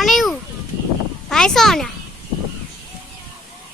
ဆောင်းနေဦးဘိုင်းဆောင်းနေ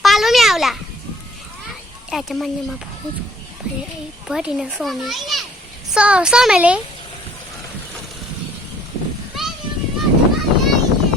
ပါလို့မရဘူးလားအဲ့ကျမညမဖို့ဘာဒီနဲ့ဆောင်းနေဆောင်းမယ်လေ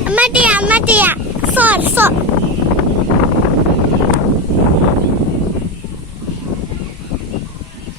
အမတ်တရဆော့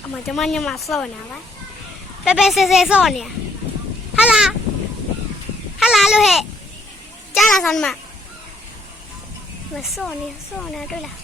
အမကျမညမဆောင်းနေပါပဲဆေဆောင်းနေဟာလာလို့ဟဲ့ကြားလားဆောင်းမဆောင်းနေတွေ့လား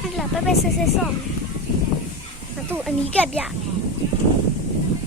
ဟုတ်လားပဲဆေဆောင်းနေသူ့အနီးကပ်ပြ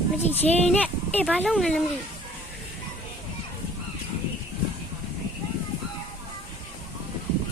မကြည့်ရင်နဲ့အေးဘာလုံးလဲမသိ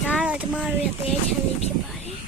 ဒါတော့ကျမတို့ရဲ့တဲချမ်းလေးဖြစ်ပါတယ်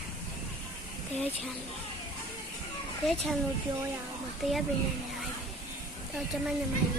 တဲချမ်းလို့ပြောရအောင်မတဲပင်နဲ့နေရတယ်တော့ကျမညမလေး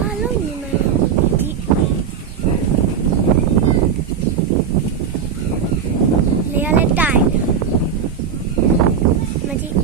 ဘာလုံးညီမဒီနေရာလက်တိုင်မကြည့်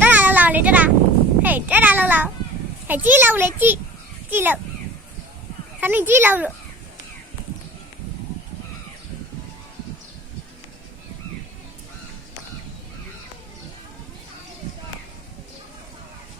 တက်လာလောက်လေတက်လာဟေးတက်လာလောက်ဟဲ့ကြည့်လောက်လေကြည့်လောက်ခဏကြည့်လောက်လို့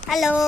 ဟယ်လို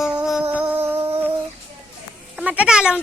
အမတက်တာလုံး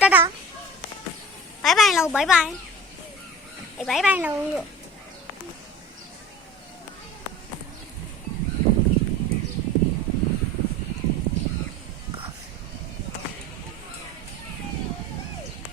ဘိုင်လုံးဘိုင်လုံးလို့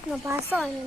မပါဆောင်းနေ